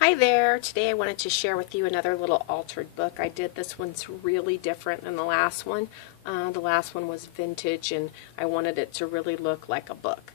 Hi there. Today I wanted to share with you another little altered book I did. This one's really different than the last one. The last one was vintage and I wanted it to really look like a book.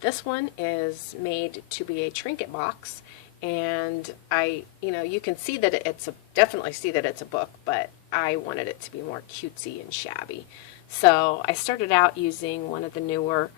This one is made to be a trinket box, and you can see that definitely see that it's a book, but I wanted it to be more cutesy and shabby. So I started out using one of the newer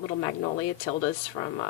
little Magnolia Tildas from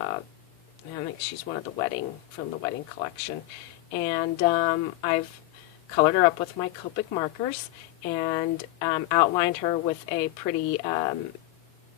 I think she's one of the wedding collection, and I've colored her up with my Copic markers and outlined her with a pretty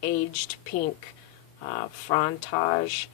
aged pink frontage.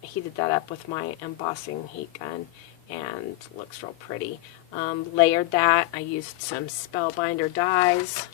Heated that up with my embossing heat gun and looks real pretty. Layered that. I used some Spellbinder dies,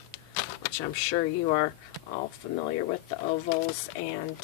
which I'm sure you are all familiar with, the ovals, and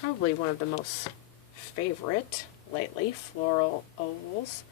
probably one of the most favorite lately, floral ovals.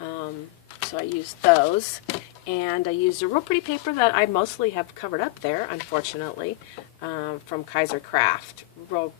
So I used those, and I used a real pretty paper that I mostly have covered up there, unfortunately, from Kaiser Craft. Real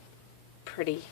pretty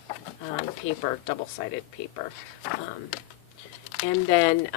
paper, double-sided paper. And then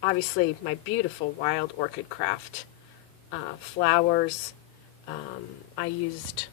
obviously my beautiful Wild Orchid Craft flowers. I used,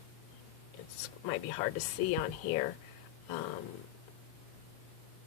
it might be hard to see on here,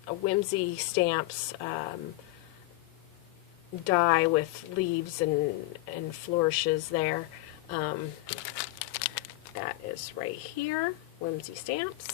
a Whimsy Stamps die with leaves and flourishes there. That is right here, Whimsy Stamps.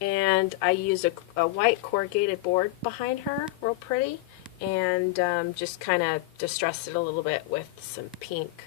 And I used a white corrugated board behind her, real pretty, and just kind of distressed it a little bit with some pink.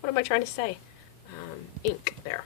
What am I trying to say? Ink there.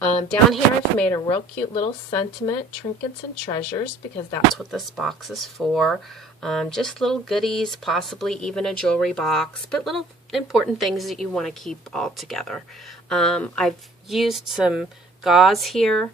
Down here I've made a real cute little sentiment, trinkets and treasures, because that's what this box is for. Just little goodies, possibly even a jewelry box, but little important things that you want to keep all together. I've used some gauze here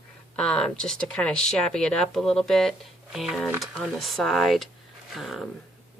just to kind of shabby it up a little bit, and on the side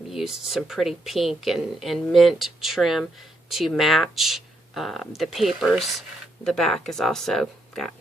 used some pretty pink and mint trim to match the papers. The back is also got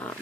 the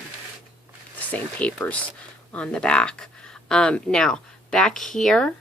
same papers on the back. Now, back here,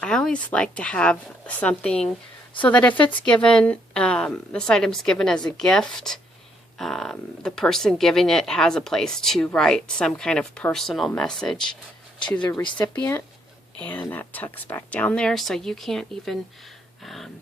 I always like to have something so that if it's given, this item's given as a gift, the person giving it has a place to write some kind of personal message to the recipient, and that tucks back down there so you can't even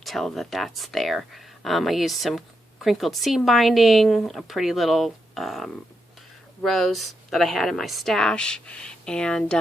tell that that's there. I used some crinkled seam binding, a pretty little rose that I had in my stash, and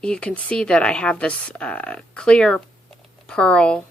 you can see that I have this clear pearl,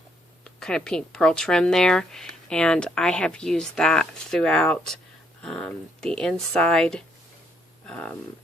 kind of pink pearl trim there, and I have used that throughout the inside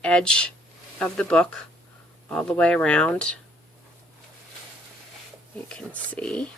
edge of the book all the way around. You can see.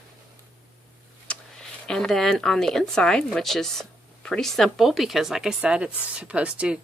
And then on the inside, which is pretty simple because, like I said, it's supposed to,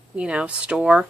store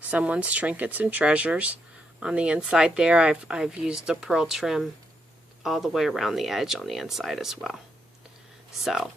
someone's trinkets and treasures. On the inside there, I've used the pearl trim all the way around the edge on the inside as well. So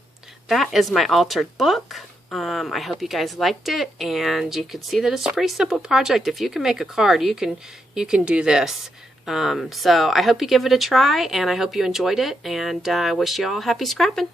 that is my altered book. I hope you guys liked it, and you can see that it's a pretty simple project. If you can make a card, you can do this. So I hope you give it a try, and I hope you enjoyed it, and I wish you all happy scrapping.